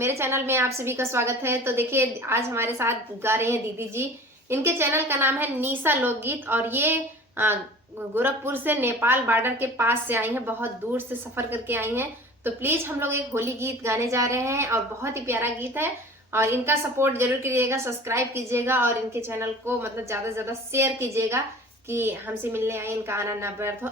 मेरे चैनल में आप सभी का स्वागत है। तो देखिए आज हमारे साथ गा रही हैं दीदी जी। इनके चैनल का नाम है निशा लोकगीत और ये गोरखपुर से नेपाल बॉर्डर के पास से आई हैं, बहुत दूर से सफर करके आई हैं। तो प्लीज हम लोग एक होली गीत गाने जा रहे हैं और बहुत ही प्यारा गीत है और इनका सपोर्ट जरूर कीजिएगा, सब्सक्राइब कीजिएगा और इनके चैनल को मतलब ज्यादा से ज्यादा शेयर कीजिएगा कि हमसे मिलने आए, इनका आना ना व्यर्थ हो।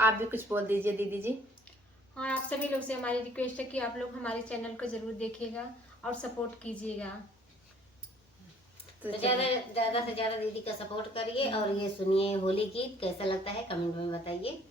आप भी कुछ बोल दीजिए दीदी जी। हाँ, आप सभी लोग से हमारी रिक्वेस्ट है कि आप लोग हमारे चैनल को जरूर देखिएगा और सपोर्ट कीजिएगा। तो ज्यादा से ज्यादा दीदी का सपोर्ट करिए और ये सुनिए होली गीत कैसा लगता है कमेंट में बताइए।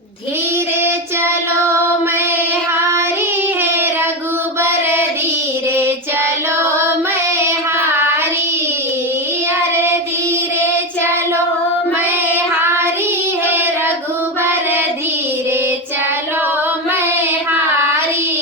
धीरे चलो मैं हारी है रघुबर, धीरे चलो मैं हारी, अरे धीरे चलो मैं हारी है रघुबर, धीरे चलो मैं हारी।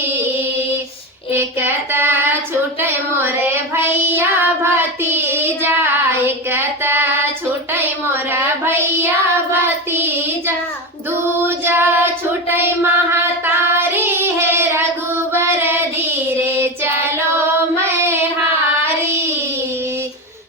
एकता छूटे मोरे भैया भतीजा, एकता छूटे मोरा भैया भतीजा, दूजा छूटे महतारी है रघुबर, धीरे चलो मैं हारी।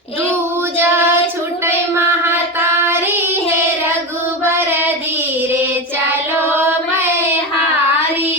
दूजा छूटे महतारी है रघुबर, धीरे चलो मैं हारी।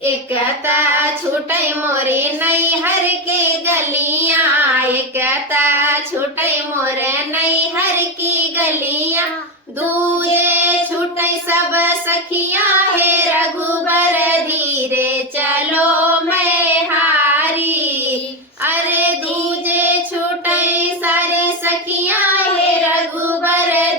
एकता छूटे मोरे नैहर के गलियां, एकता छूटे मोरे नैहर की गलियां, दूजे छूटे सब सखियां है रघुबर, धीरे चलो मैं हारी। अरे दूजे छूटे सारी सखियां है रघुबर,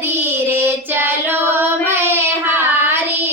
धीरे चलो मैं हारी।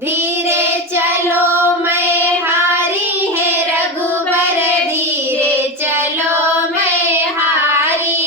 धीरे चलो मैं हारी है रघुबर, धीरे चलो मैं हारी।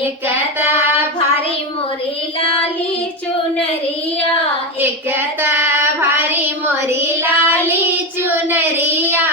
एकता भारी मोरी लाली चुनरिया, एकता भारी मोरी लाली चुनरिया,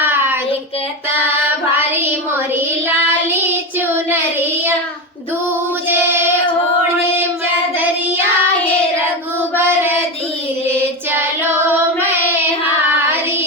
एकता भारी मोरी लाली चुनरिया, दूजे ओढ़े चदरिया है रघुबर, धीरे चलो मैं हारी।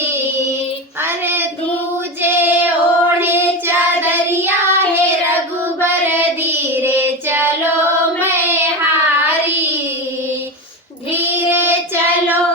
अरे दूजे ओढ़े चदरिया है रघुबर, धीरे चलो मैं हारी। धीरे चलो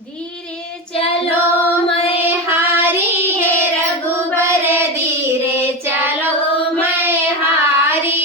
धीरे चलो मैं हारी है रघुबर, धीरे चलो मैं हारी।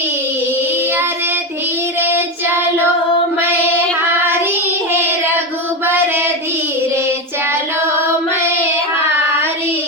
अरे धीरे चलो मैं हारी है रघुबर, धीरे चलो मैं हारी।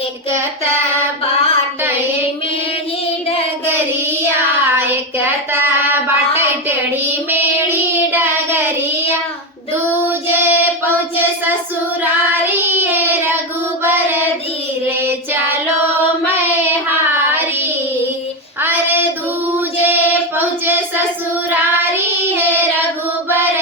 एकता बाटे मेरी डगरिया, एकता बाटे टेढ़ी मेरी डगरिया, दूजे पहुँचे ससुरारी है रघुबर, धीरे चलो मैं हारी। अरे दूजे पहुँचे ससुरारी है रघुबर,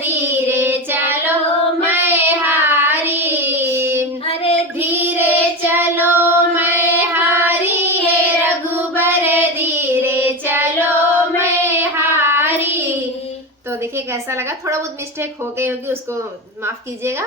धीरे चलो मैं हारी। अरे धीरे चलो मैं हारी है रघुबर, धीरे चलो मैं हारी। तो देखिए कैसा लगा, थोड़ा बहुत मिस्टेक हो गई होगी, उसको माफ कीजिएगा।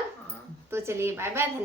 तो चलिए बाय बाय।